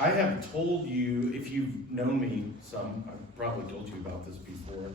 I have told you, if you've known me some, I've probably told you about this before,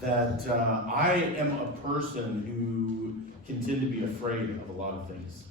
that I am a person who can tend to be afraid of a lot of things.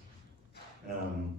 Um,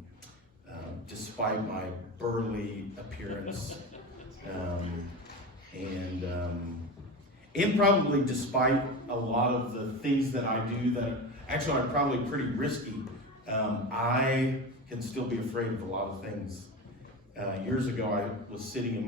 Despite my burly appearance, and probably despite a lot of the things that I do that actually are probably pretty risky, I can still be afraid of a lot of things. Years ago, I was sitting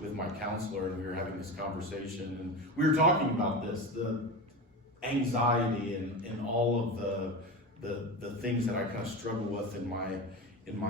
with my counselor, and we were having this conversation, and we were talking about this, the anxiety and all of the things that I kind of struggle with in my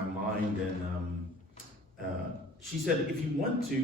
mind. And she said, if you want to,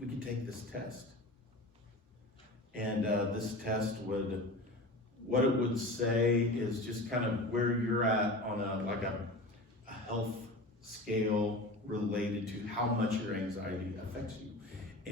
we could take this test. And this test what it would say is just kind of where you're at on a health scale related to how much your anxiety affects you.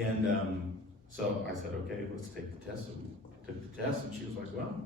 And so I said, okay, let's take the test. So we took the test, and she was like, well,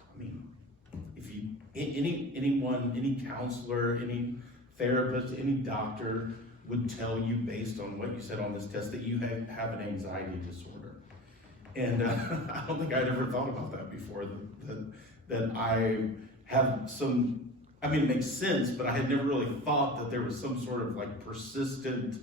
I mean, if you, any counselor, any therapist, any doctor would tell you based on what you said on this test that you have an anxiety disorder. And I don't think I'd ever thought about that before, that I have some, I mean, it makes sense, but I had never really thought that there was some sort of like persistent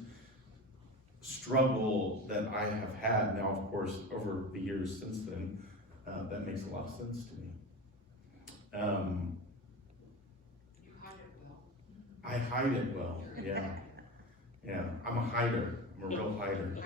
struggle that I have had. Now, of course, over the years since then, that makes a lot of sense to me. You hide it well. I hide it well, yeah. Yeah, I'm a hider. I'm a real hider.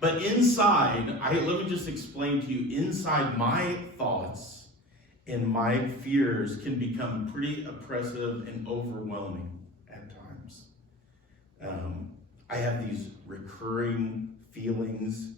But inside, let me just explain to you, inside my thoughts and my fears can become pretty oppressive and overwhelming at times. I have these recurring feelings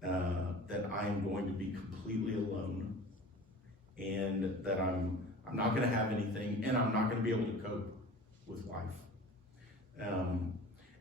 that I am going to be completely alone, and that I'm not going to have anything, and I'm not going to be able to cope with life.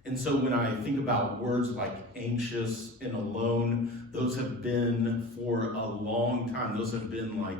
And so when I think about words like anxious and alone, those have been for a long time. Those have been my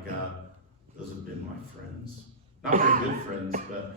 friends. Not very good friends, but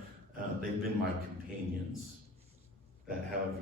they've been my companions that have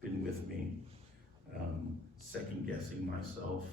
been with me, second guessing myself,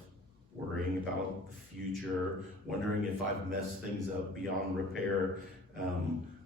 worrying about the future, wondering if I've messed things up beyond repair,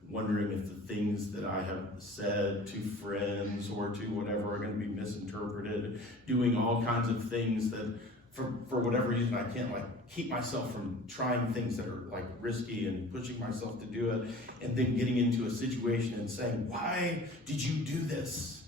wondering if the things that I have said to friends or to whatever are going to be misinterpreted, doing all kinds of things that for whatever reason I can't keep myself from trying things that are risky and pushing myself to do it, and then getting into a situation and saying, why did you do this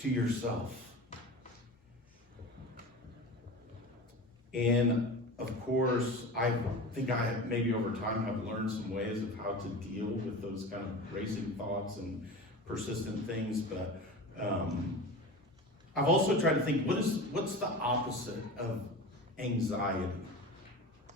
to yourself? And of course, I think I have maybe over time have learned some ways of how to deal with those kind of racing thoughts and persistent things, but I've also tried to think, what's the opposite of anxiety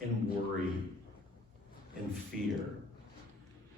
and worry and fear?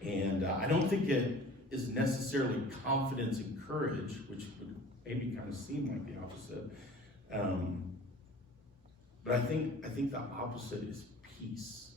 And I don't think it is necessarily confidence and courage, which would maybe kind of seem like the opposite. But I think the opposite is peace.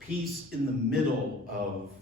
Peace in the middle of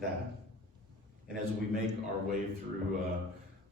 that. And as we make our way through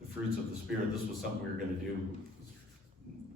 the fruits of the Spirit, this was something we were going to do.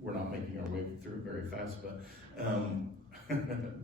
We're not making our way through it very fast, but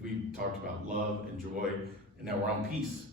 we talked about love and joy, and now we're on peace.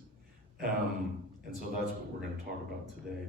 And so that's what we're going to talk about today.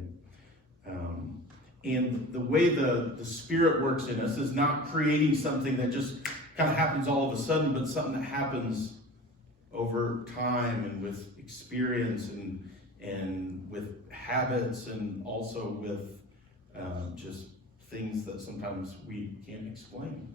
And the way the Spirit works in us is not creating something that just kind of happens all of a sudden, but something that happens over time and with experience and with habits, and also with just things that sometimes we can't explain.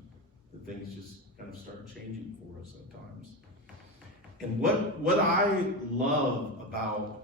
That things just kind of start changing for us at times. And what I love about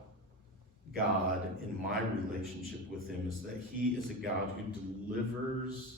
God in my relationship with him is that he is a God who delivers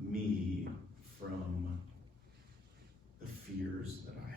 me from the fears that I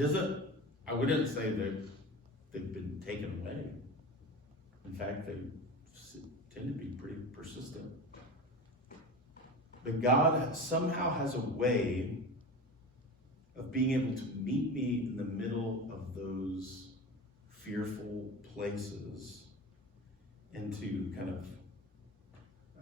have. I wouldn't say that they've been taken away. In fact, they tend to be pretty persistent. But God somehow has a way of being able to meet me in the middle of those fearful places and to kind of,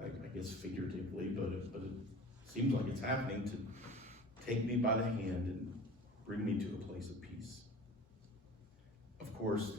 I guess figuratively, but it seems like it's happening, to take me by the hand and bring me to a place of peace. Of course,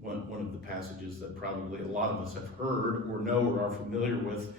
one of the passages that probably a lot of us have heard or know or are familiar with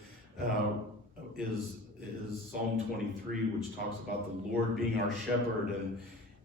is Psalm 23, which talks about the Lord being our shepherd.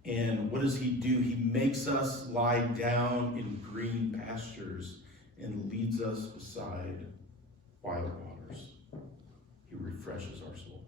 And what does he do? He makes us lie down in green pastures and leads us beside quiet waters. He refreshes our soul.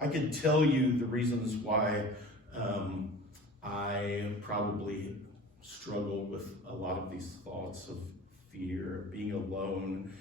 I could tell you the reasons why I probably struggle with a lot of these thoughts of fear, being alone,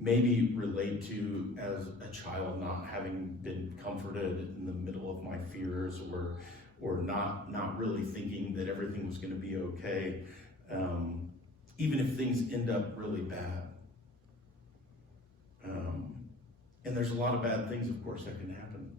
maybe relate to as a child not having been comforted in the middle of my fears, or not really thinking that everything was going to be okay, even if things end up really bad. And there's a lot of bad things, of course, that can happen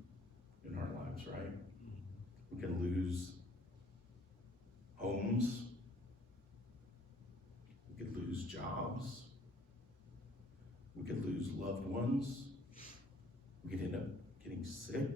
in our lives, right? We can lose homes. We could lose jobs. We could lose loved ones. We could end up getting sick.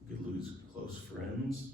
We could lose close friends.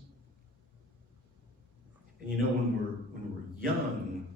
And you know, when we're young,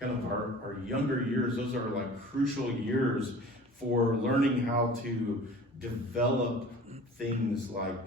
kind of our younger years, those are like crucial years for learning how to develop things like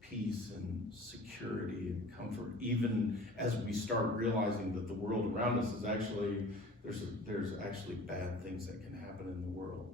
peace and security and comfort, even as we start realizing that the world around us is actually, there's actually bad things that can happen in the world.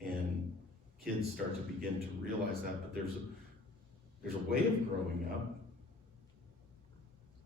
And kids start to begin to realize that, but there's a way of growing up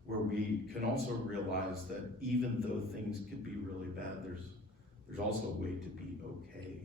where we can also realize that even though things can be really bad, there's also a way to be okay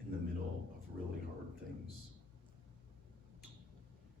in the middle of really hard things.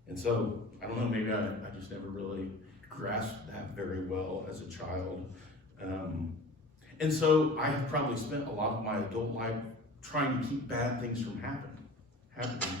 And so, I don't know, maybe I just never really grasped that very well as a child. And so I have probably spent a lot of my adult life trying to keep bad things from happening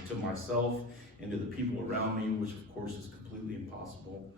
to myself and to the people around me, which of course is completely impossible.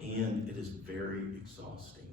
And it is very exhausting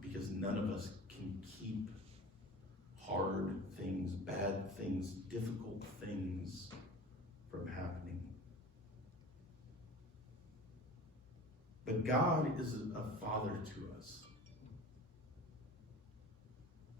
because none of us can keep hard things, bad things, difficult things from happening. But God is a father to us.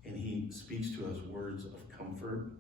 And he speaks to us words of comfort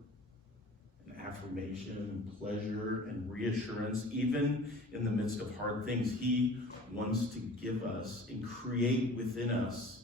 and affirmation and pleasure and reassurance, even in the midst of hard things. He wants to give us and create within us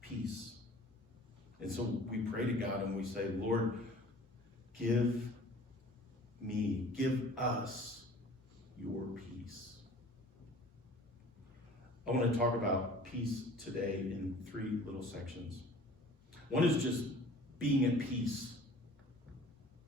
peace. And so we pray to God and we say, Lord, give us your peace. I want to talk about peace today in 3 little sections. One is just being at peace,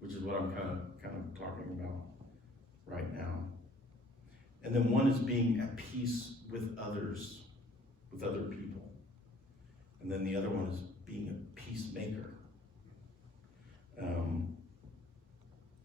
which is what I'm kind of talking about right now. And then one is being at peace with others, with other people. And then the other one is being a peacemaker.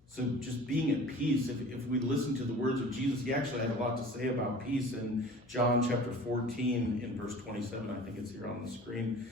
So just being at peace, if we listen to the words of Jesus, he actually had a lot to say about peace in John chapter 14 in verse 27. I think it's here on the screen.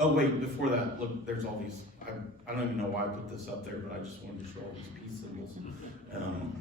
Oh wait, before that, look, there's all these, I don't even know why I put this up there, but I just wanted to show all these peace symbols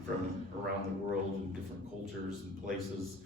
from around the world in different cultures and places.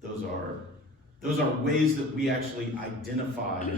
Those are ways that we actually identify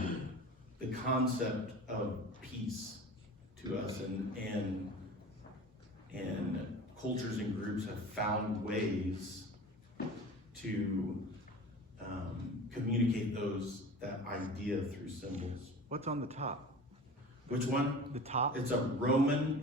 the concept of peace to us, and cultures and groups have found ways to communicate that idea through symbols. What's on the top? Which one? The top? It's a Roman.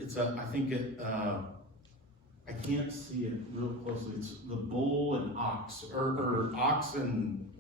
I can't see it real closely. It's the bull and ox, or ox and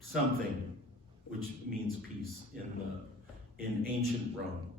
something, which means peace in ancient Rome.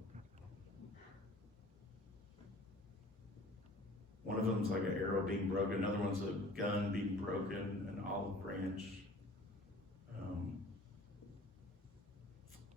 One of them's like an arrow being broken. Another one's a gun being broken, an olive branch.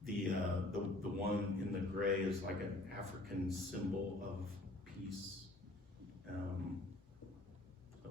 The one in the gray is like an African symbol of peace. So.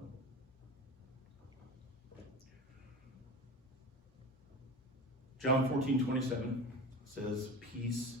John 14:27 says, "Peace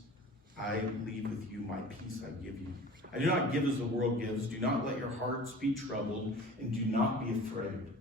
I leave with you, my peace I give you. I do not give as the world gives. Do not let your hearts be troubled, and do not be afraid."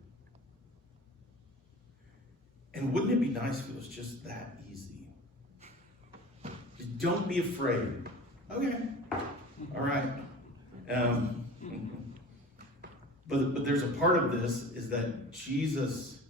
And wouldn't it be nice if it was just that easy? Just don't be afraid. Okay. All right. But there's a part of this is that Jesus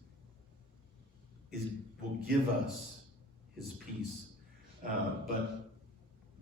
will give us his peace. But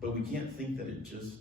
we can't think that it just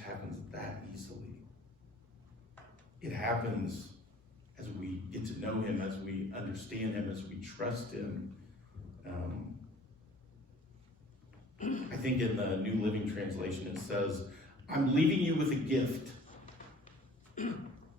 happens that easily. It happens as we get to know him, as we understand him, as we trust him. I think in the New Living Translation it says, "I'm leaving you with a gift,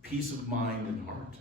peace of mind and heart."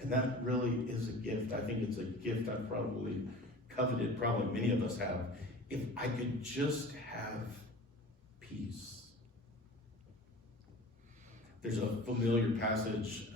And that really is a gift. I think it's a gift I've probably coveted, probably many of us have. If I could just have peace. There's a familiar passage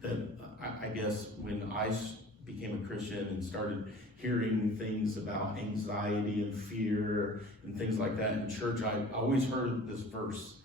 that I guess when I became a Christian and started hearing things about anxiety and fear and things like that in church, I always heard this verse.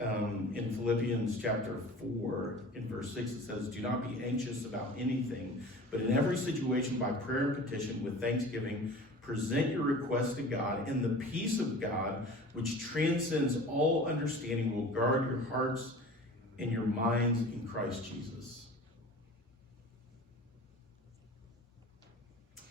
In Philippians chapter 4, in verse 6, it says, "Do not be anxious about anything, but in every situation by prayer and petition with thanksgiving, present your requests to God, and the peace of God, which transcends all understanding, will guard your hearts and your minds in Christ Jesus."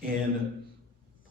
And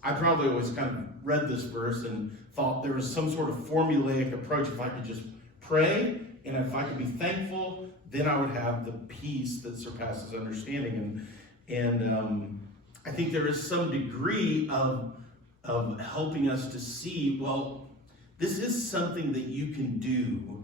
I probably always kind of read this verse and thought there was some sort of formulaic approach. If I could just pray, and if I could be thankful, then I would have the peace that surpasses understanding. And I think there is some degree of helping us to see, well, this is something that you can do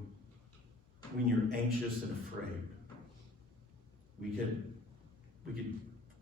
when you're anxious and afraid. We could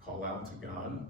call out to God.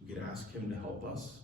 We could ask him to help us.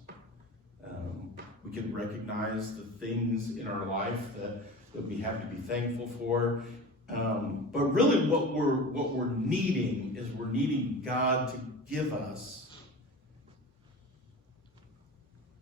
We could recognize the things in our life that we have to be thankful for. But really what we're needing is we're needing God to give us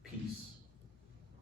peace.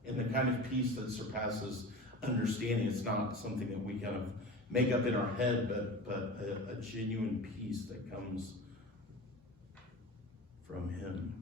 And the kind of peace that surpasses understanding. It's not something that we kind of make up in our head, but a genuine peace that comes from him.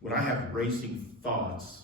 When I have racing thoughts,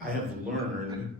I have learned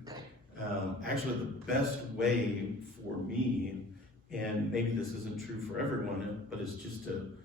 actually the best way for me, and maybe this isn't true for everyone, but it's just to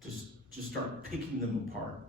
just start picking them apart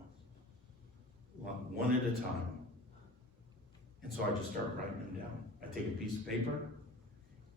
one at a time. And so I just start writing them down. I take a piece of paper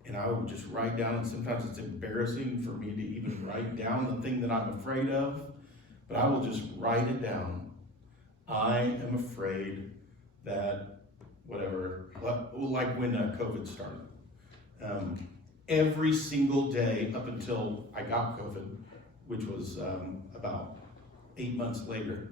and I will just write down, and sometimes it's embarrassing for me to even write down the thing that I'm afraid of, but I will just write it down. I am afraid that whatever, like when COVID started. Every single day up until I got COVID, which was about 8 months later,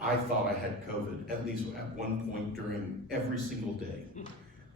I thought I had COVID, at least at one point during every single day.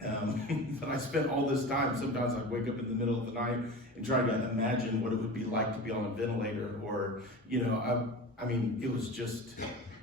But I spent all this time, sometimes I'd wake up in the middle of the night and try to imagine what it would be like to be on a ventilator, or, I mean, it was just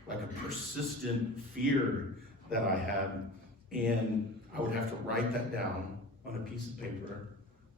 like a persistent fear that I had, and I would have to write that down on a piece of paper.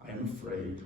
I am afraid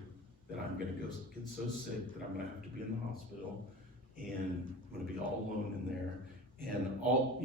that I'm going to get so sick that I'm going to have to be in the hospital, and I'm going to be all alone in there, and all,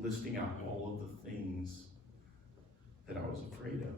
listing out all of the things that I was afraid of.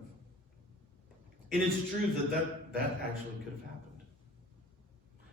And it's true that actually could have happened.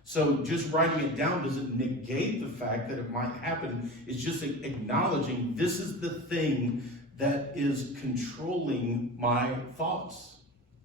So just writing it down doesn't negate the fact that it might happen. It's just acknowledging this is the thing that is controlling my thoughts,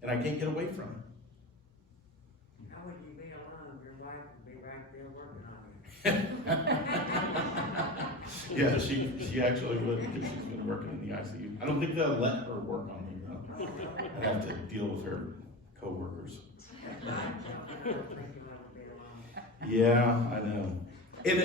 and I can't get away from it. How would you be alone? Your wife would be right there working on you. Yeah, she actually would, because she's been working in the ICU. I don't think they'll let her work on me, though. I'd have to deal with her coworkers. I don't think you want to be alone. Yeah, I know. And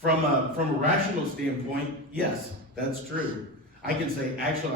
From a rational standpoint, yes, that's true. I can say, actually,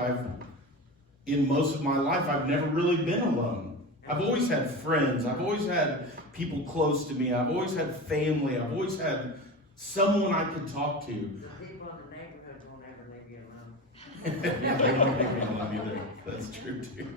in most of my life, I've never really been alone. I've always had friends. I've always had people close to me. I've always had family. I've always had someone I could talk to. The people in the neighborhood won't ever leave you alone. They won't leave me alone either. That's true too.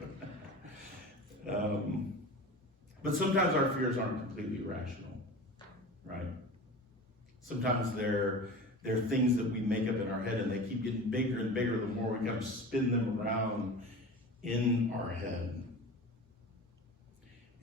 But sometimes our fears aren't completely rational, right? Sometimes they're things that we make up in our head, and they keep getting bigger and bigger the more we kind of spin them around in our head.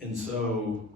And so,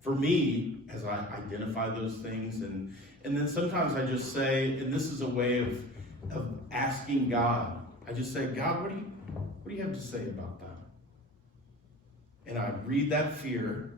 for me, as I identify those things, and then sometimes I just say, and this is a way of asking God, I just say, God, what do you have to say about that? And I read that fear,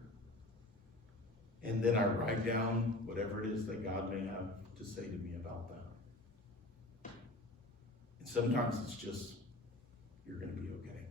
and then I write down whatever it is that God may have to say to me about that. And sometimes it's just, you're going to be okay.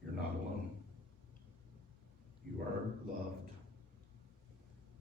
You're not alone. You are loved.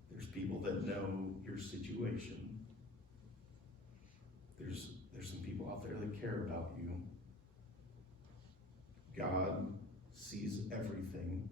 There's people that know your situation. There's some people out there that care about you. God sees everything.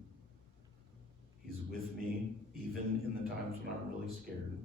He's with me, even in the times when I'm really scared.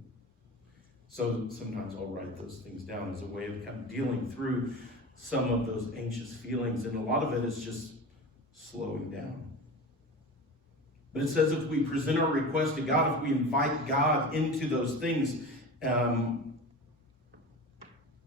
So sometimes I'll write those things down as a way of kind of dealing through some of those anxious feelings. And a lot of it is just slowing down. But it says if we present our request to God, if we invite God into those things,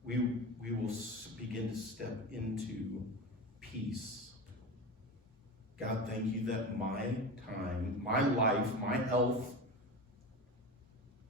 we will begin to step into peace. God, thank you that my time, my life, my health,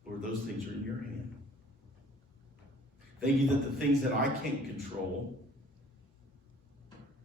Lord, those things are in your hand. Thank you that the things that I can't control,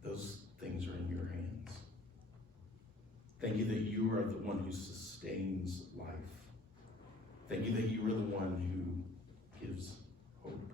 those things are in your hands. Thank you that you are the one who sustains life. Thank you that you are the one who gives hope.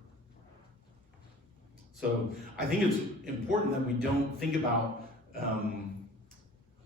So I think it's important that we don't think about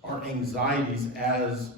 our anxieties as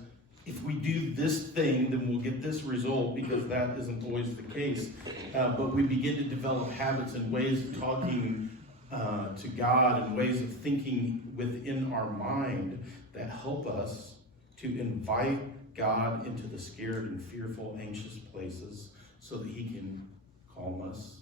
if we do this thing, then we'll get this result, because that isn't always the case. But we begin to develop habits and ways of talking to God and ways of thinking within our mind that help us to invite God into the scared and fearful, anxious places so that he can calm us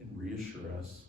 and reassure us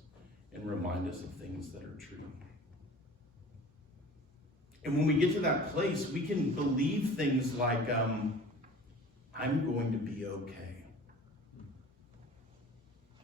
and remind us of things that are true. And when we get to that place, we can believe things like, I'm going to be okay.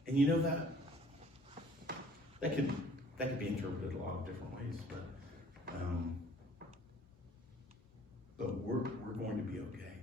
And you know that could be interpreted a lot of different ways, but we're going to be okay.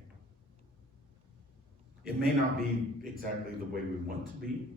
It may not be exactly the way we want to be,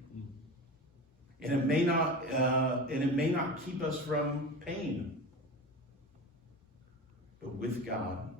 and it may not keep us from pain. But with God,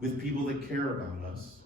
with people that care about us.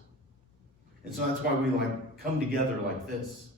And so that's why we come together like this,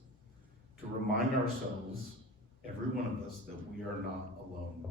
to remind ourselves, every one of us, that we are not alone.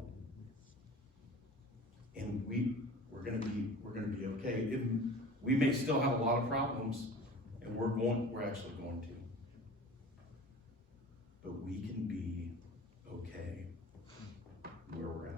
And we're gonna be okay. We may still have a lot of problems, and we're actually going to. But we can be okay where we're at.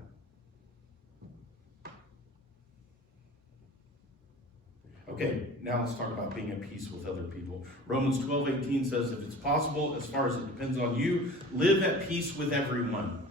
Okay, now let's talk about being at peace with other people. Romans 12:18 says, if it's possible, as far as it depends on you, live at peace with everyone.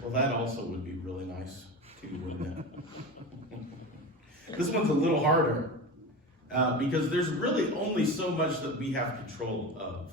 Well, that also would be really nice too, wouldn't it? This one's a little harder because there's really only so much that we have control of.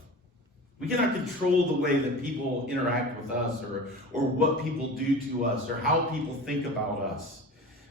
We cannot control the way that people interact with us or what people do to us or how people think about us.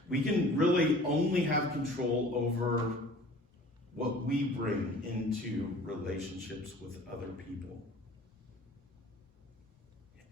We can really only have control over what we bring into relationships with other people.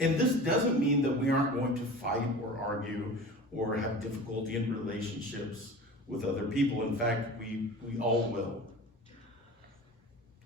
And this doesn't mean that we aren't going to fight or argue or have difficulty in relationships with other people. In fact, we all will.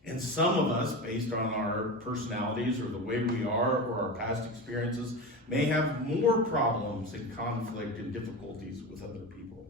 And some of us, based on our personalities or the way we are or our past experiences, may have more problems and conflict and difficulties with other people.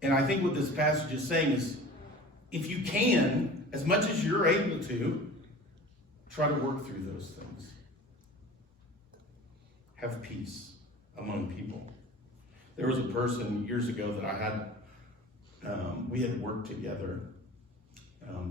And I think what this passage is saying is, if you can, as much as you're able to, try to work through those things. Have peace among people. There was a person years ago that I had, we had worked together.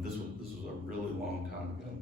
This was a really long time ago,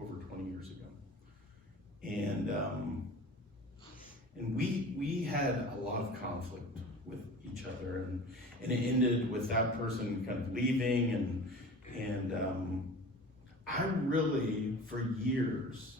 over 20 years ago. And we had a lot of conflict with each other, and it ended with that person kind of leaving, and I really, for years,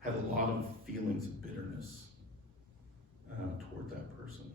had a lot of feelings of bitterness toward that person.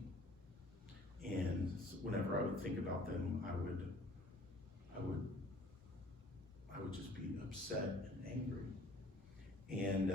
And whenever I would think about them, I would just be upset and angry. And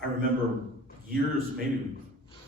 I remember years, maybe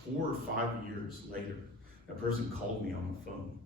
4 or 5 years later, that person called me on the phone.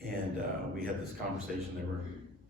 And we had this conversation. They were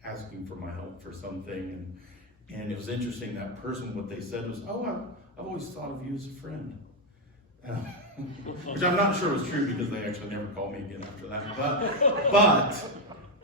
asking for my help for something. And it was interesting, that person, what they said was, "Oh, I've always thought of you as a friend." Which I'm not sure was true, because they actually never called me again after that. But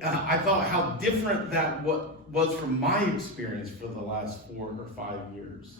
I thought how different that was from my experience for the last 4 or 5 years,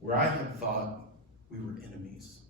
where I had thought we were enemies.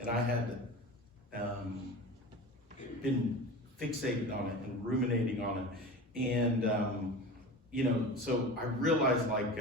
And I had been fixated on it and ruminating on it. And, so I realized like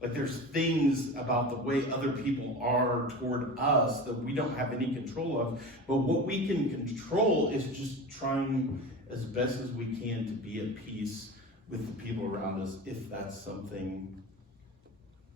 there's things about the way other people are toward us that we don't have any control of. But what we can control is just trying as best as we can to be at peace with the people around us, if that's something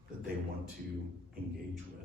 that they want to engage with.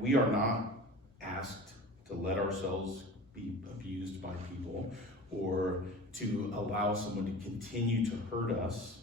We are not asked to let ourselves be abused by people or to allow someone to continue to hurt us.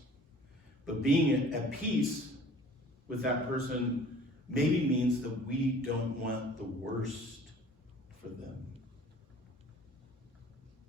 But being at peace with that person maybe means that we don't want the worst for them.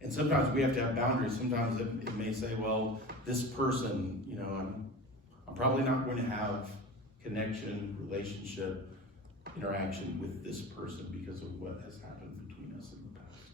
And sometimes we have to have boundaries. Sometimes it may say, well, this person, I'm probably not going to have connection, relationship, interaction with this person because of what has happened between us in the past.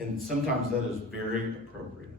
And sometimes that is very appropriate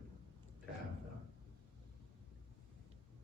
to have that.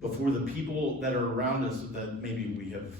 But for the people that are around us that maybe we have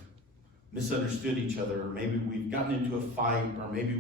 misunderstood each other, or maybe we've gotten into a fight, or maybe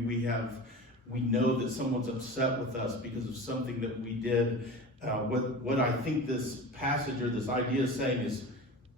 we know that someone's upset with us because of something that we did, what I think this passage or this idea is saying is,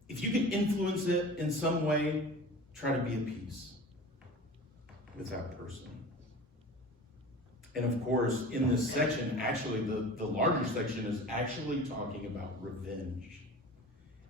if you can influence it in some way, try to be at peace with that person. And of course, in this section, actually, the larger section is actually talking about revenge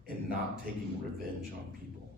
and not taking revenge on people.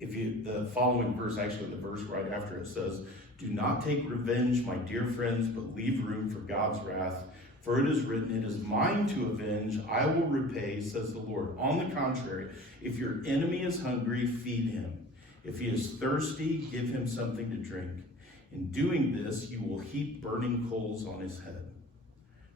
The following verse, actually the verse right after it says, "Do not take revenge, my dear friends, but leave room for God's wrath. For it is written, 'It is mine to avenge, I will repay, says the Lord.' On the contrary, if your enemy is hungry, feed him. If he is thirsty, give him something to drink. In doing this, you will heap burning coals on his head.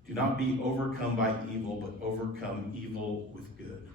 Do not be overcome by evil, but overcome evil with good."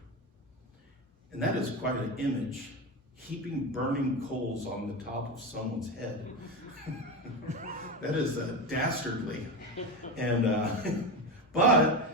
And that is quite an image, heaping burning coals on the top of someone's head. That is dastardly. And but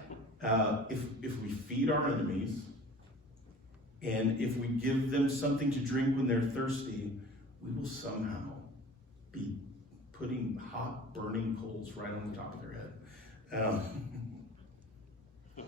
if we feed our enemies, and if we give them something to drink when they're thirsty, we will somehow be putting hot burning coals right on the top of their head.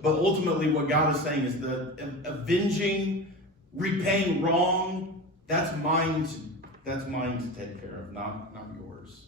But ultimately what God is saying is that avenging, repaying wrong, that's mine to take care of, not yours.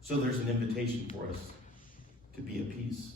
So there's an invitation for us to be at peace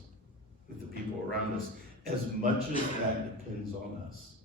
with the people around us, as much as that depends on us,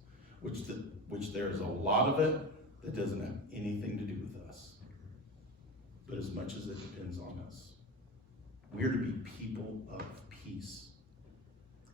which there is a lot of it that doesn't have anything to do with us. But as much as it depends on us, we're to be people of peace.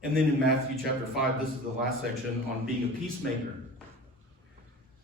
And then in Matthew chapter 5, this is the last section on being a peacemaker.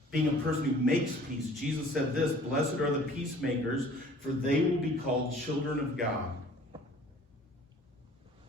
Being a person who makes peace. Jesus said this, "Blessed are the peacemakers, for they will be called children of God."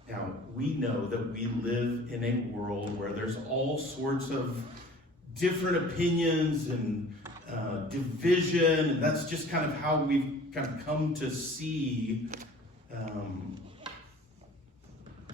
Now, we know that we live in a world where there's all sorts of different opinions and division, and that's just kind of how we've kind of come to see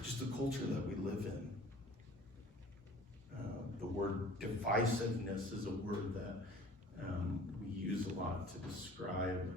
just the culture that we live in. The word divisiveness is a word that we use a lot to describe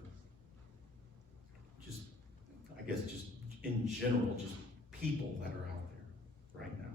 just, I guess, just in general, just people that are out there right now.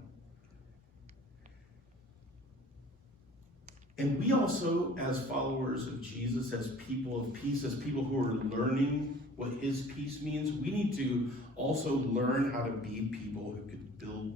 And we also, as followers of Jesus, as people of peace, as people who are learning what his peace means, we need to also learn how to be people who could build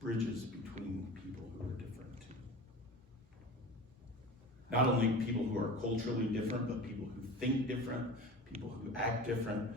bridges between people who are different too. Not only people who are culturally different, but people who think different, people who act different.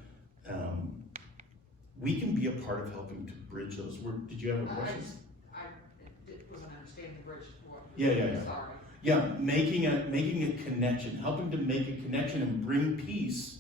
We can be a part of helping to bridge those. Did you have a question? I wasn't understanding the bridge. Yeah. Sorry. Yeah, making a connection, helping to make a connection and bring peace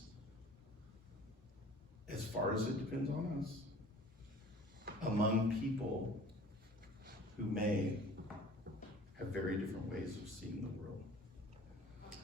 as far as it depends on us among people who may have very different ways of seeing the world.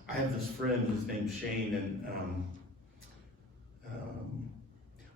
I have this friend, his name's Shane, and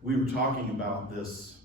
we were talking about this.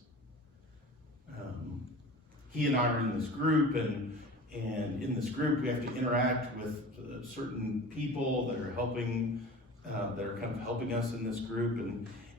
He and I are in this group, and in this group we have to interact with certain people that are helping, that are kind of helping us in this group.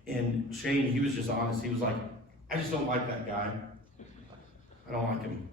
And Shane, he was just honest. He was like, I just don't like that guy. I don't like him.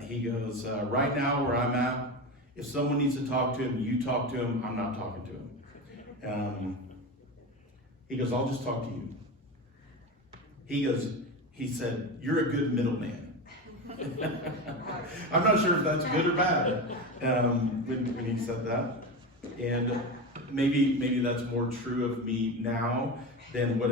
He goes, right now where I'm at, if someone needs to talk to him, you talk to him, I'm not talking to him. He goes, I'll just talk to you. He said, you're a good middleman. I'm not sure if that's good or bad when he said that. And maybe that's more true of me now than what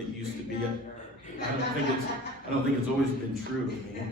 it used to be. I don't think it's always been true of me.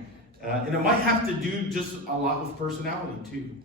And it might have to do just a lot with personality too.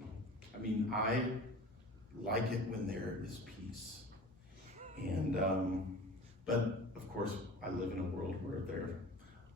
I mean, I like it when there is peace. And but of course I live in a world where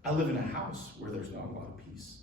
I live in a house where there's not a lot of peace.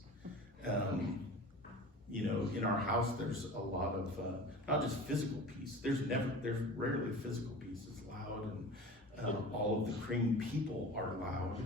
In our house there's a lot of not just physical peace. There's rarely physical peace. It's loud, and all of the Korean people are loud,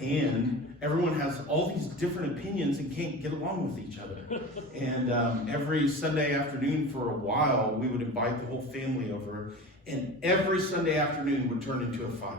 and everyone has all these different opinions and can't get along with each other. And every Sunday afternoon for a while we would invite the whole family over, and every Sunday afternoon would turn into a fight.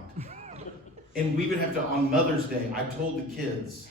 And we would have to, on Mother's Day, I told the kids,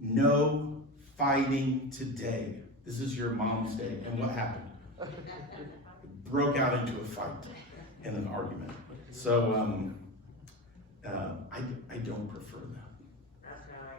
no fighting today. This is your mom's day. And what happened? It broke out into a fight and an argument. So I don't prefer that.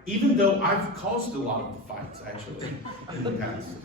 Even though I've caused a lot of the fights, actually, in the past.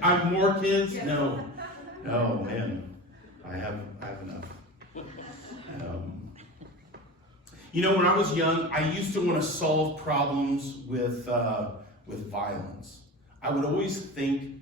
I have more kids? No. Oh, man. I have enough. When I was young, I used to want to solve problems with violence. I would always think,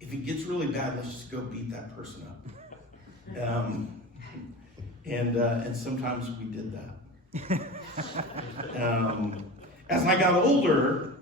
if it gets really bad, let's just go beat that person up. And sometimes we did that. As I got older,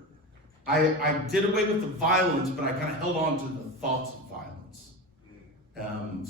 I did away with the violence, but I kind of held on to the thoughts of violence.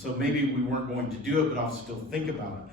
So maybe we weren't going to do it, but I'll still think about it.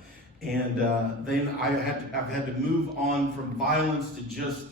And then I've had to move on from violence to just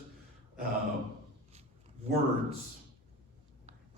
words.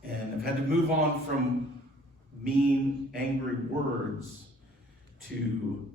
And I've had to move on from mean, angry words to,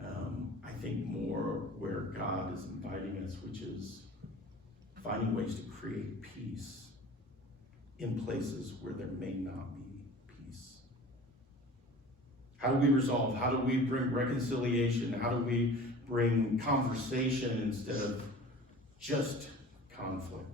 I think, more where God is inviting us, which is finding ways to create peace in places where there may not be peace. How do we resolve? How do we bring reconciliation? How do we bring conversation instead of just conflict?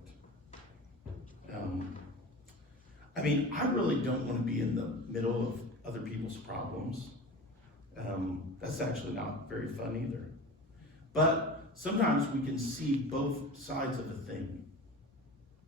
I really don't want to be in the middle of other people's problems. That's actually not very fun either. But sometimes we can see both sides of a thing.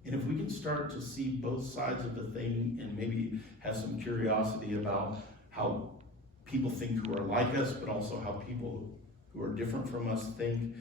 And if we can start to see both sides of the thing and maybe have some curiosity about how people think who are like us, but also how people who are different from us think,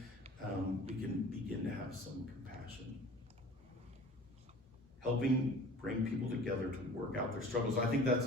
we can begin to have some compassion. helping bring people together to work out their struggles. I think that's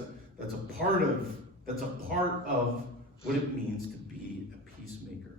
a part of what it means to be a peacemaker.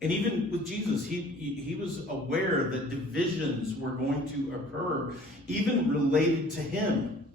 And even with Jesus, he was aware that divisions were going to occur, even related to him,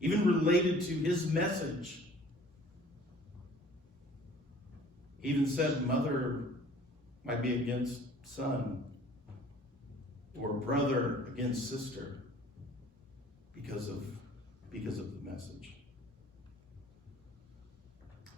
even related to his message. He even said mother might be against son, or brother against sister, because of the message.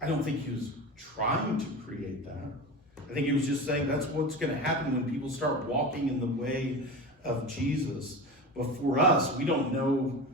I don't think he was trying to create that. I think he was just saying that's what's going to happen when people start walking in the way of Jesus. But for us, we don't know.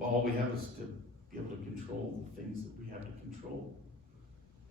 All we have is to be able to control the things that we have to control.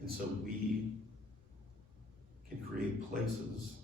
And so we can create places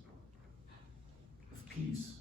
of peace.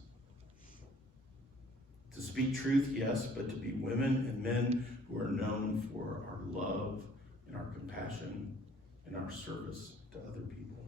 To speak truth, yes, but to be women and men who are known for our love and our compassion and our service to other people.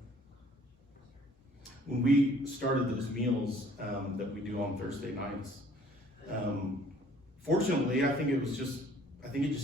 When we started those meals that we do on Thursday nights, fortunately, I think it just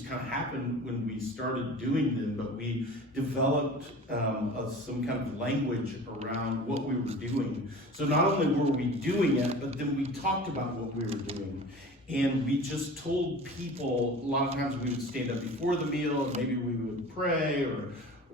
kind of happened when we started doing them, but we developed some kind of language around what we were doing. So not only were we doing it, but then we talked about what we were doing. And we just told people, a lot of times we would stand up before the meal, and maybe we would pray,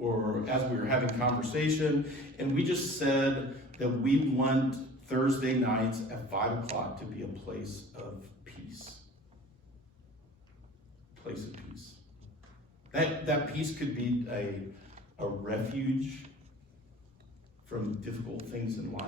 or as we were having conversation, and we just said that we want Thursday nights at 5 o'clock to be a place of peace. Place of peace. That peace could be a refuge from difficult things in life.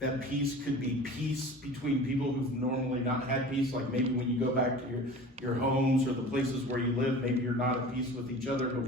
That peace could be peace between people who've normally not had peace, like maybe when you go back to your homes or the places where you live, maybe you're not at peace with each other, but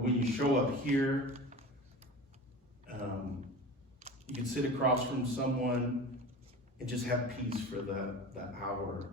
when you show up here, you can sit across from someone and just have peace for that hour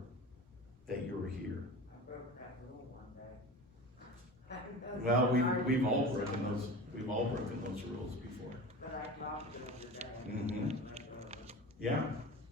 that you're here. I broke that rule one day. Well, we've all broken those. We've all broken those rules before. But I talked to him today. Mm-hmm. Yeah.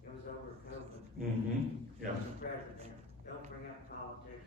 It was over COVID. Mm-hmm. Yeah. Mr. President, don't bring up politics.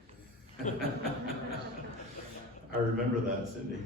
I remember that, Cindy.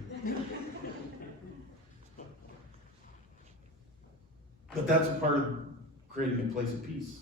But that's a part of creating a place of peace.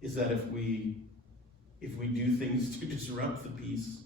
Is that if we do things to disrupt the peace,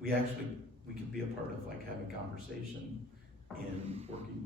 we could be a part of like having conversation and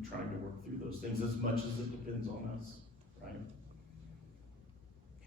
trying to work through those things as much as it depends on us, right?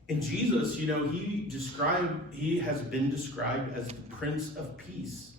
And Jesus, he has been described as the Prince of Peace.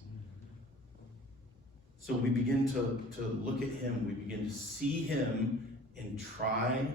So we begin to look at him, we begin to see him and try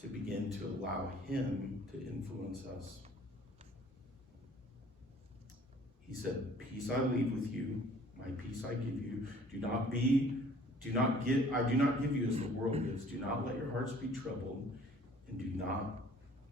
to begin to allow him to influence us. He said, peace I leave with you, my peace I give you. I do not give you as the world gives. Do not let your hearts be troubled, and do not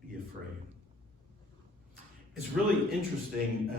be afraid. It's really interesting.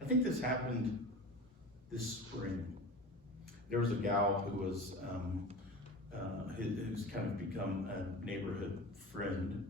I think this happened this spring. There was a gal who was who's kind of become a neighborhood friend,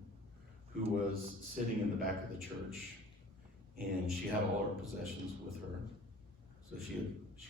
who was sitting in the back of the church, and she had all her possessions with her. So she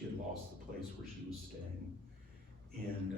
had lost the place where she was staying, and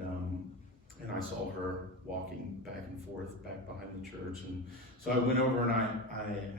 I saw her walking back and forth back behind the church, and so I went over and I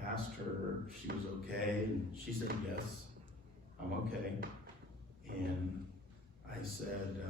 asked her if she was okay, and she said yes, I'm okay. And I said,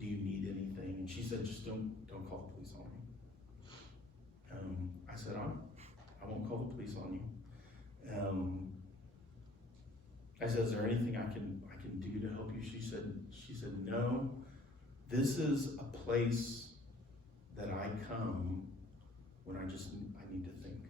do you need anything? And she said, just don't call the police on me. I said, I won't call the police on you. I said, is there anything I can do to help you? She said, no, this is a place that I come when I need to think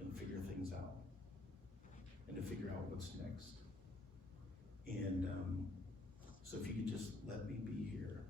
and figure things out and to figure out what's next. And so if you could just let me be here.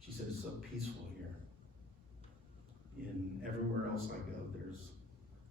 She said, it's so peaceful here. And everywhere else I go,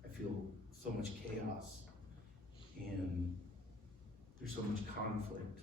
I feel so much chaos, and there's so much conflict.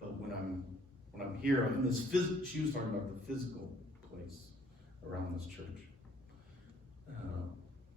But when I'm when I'm here, in this she was talking about the physical place around this church.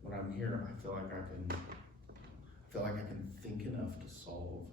When I'm here, I feel like I can think enough to solve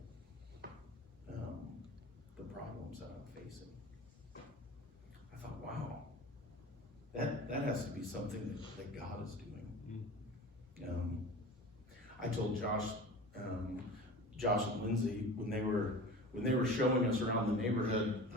the problems that I'm facing. I thought, wow, that has to be something that God is doing. I told Josh and Lindsay when they were showing us around the neighborhood.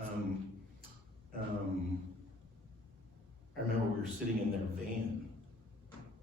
I remember we were sitting in their van,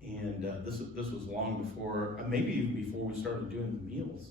and this was long before, maybe even before we started doing the meals,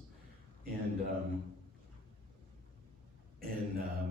and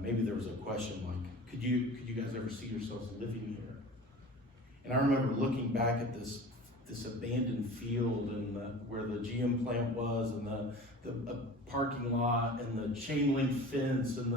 maybe there was a question like, could you guys ever see yourselves living here? And I remember looking back at this abandoned field and where the GM plant was, and the parking lot and the chain link fence and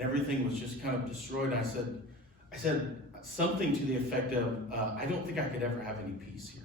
everything was just kind of destroyed. And I said something to the effect of, I don't think I could ever have any peace here.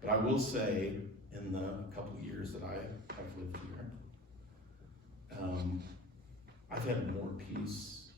But I will say, in the couple of years that I have lived here, I've had more peace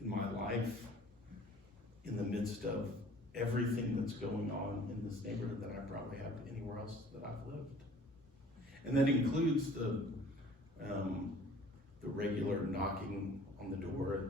in my life in the midst of everything that's going on in this neighborhood than I probably have anywhere else that I've lived. And that includes the regular knocking on the door at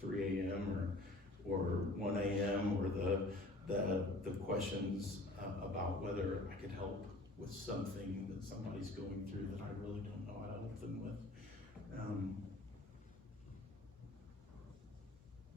3 a.m. or 1 a.m. or the questions about whether I could help with something that somebody's going through that I really don't know how to help them with.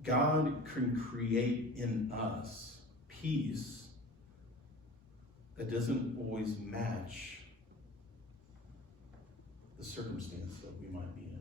God can create in us peace that doesn't always match the circumstance that we might be in.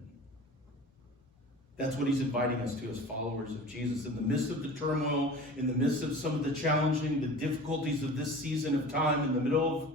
That's what he's inviting us to as followers of Jesus. In the midst of the turmoil, in the midst of some of the challenging, the difficulties of this season of time, in the middle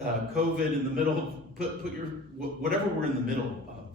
of COVID, in the middle of, put your, whatever we're in the middle of,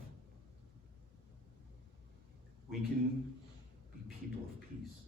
we can be people of peace.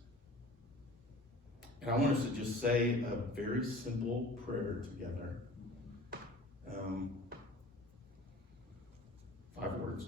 And I want us to just say a very simple prayer together. 5 words.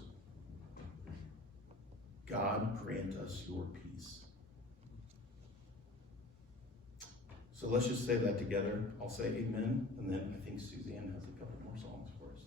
God, grant us your peace. So let's just say that together. I'll say amen, and then I think Suzanne has a couple more songs for us.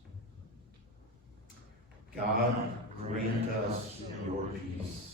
God, grant us your peace.